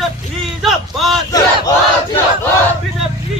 BJP জিন্দাবাদ BJP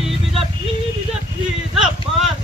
জিন্দাবাদ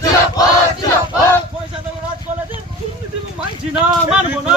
পয়সাদার রাজ কলেজে দুর্নীতি মানছি না মানবো না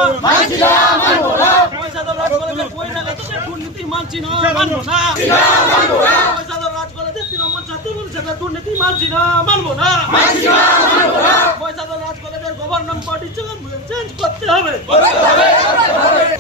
পয়সাদার রাজ কলেজে পয়সা লেগে দুর্নীতি মানছি না মানবো না পয়সাদার রাজ কলেজে তৃণমূল ছাত্র পরিষদের দুর্নীতি মানছি না মানবো না পয়সাদার রাজ কলেজের গভর্নমেন্ট বডি চেঞ্জ করতে হবে।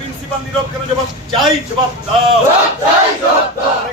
প্রিন্সিপাল নীরব কেন জবাব চাই, জবাব দাও।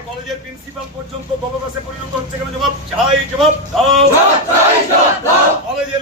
কলেজের প্রিন্সিপাল পর্যন্ত দলদাসে পরিণত হচ্ছে কেন জবাব চাই, জবাব দাও। কলেজে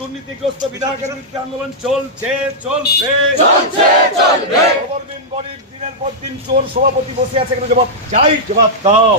দুর্নীতিগ্রস্ত বিধায়কের বিরুদ্ধে আন্দোলন চলছে চলবে। গভর্নমেন্ট বডির দিনের পর দিন চোর সভাপতি বসে আছে কেন জবাব চাই, জবাব দাও।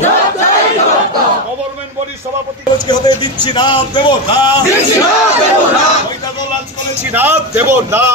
গভর্নমেন্ট বডির সভাপতি হতে দিচ্ছি না, দেব না। রাজ করেছি না, দেব না।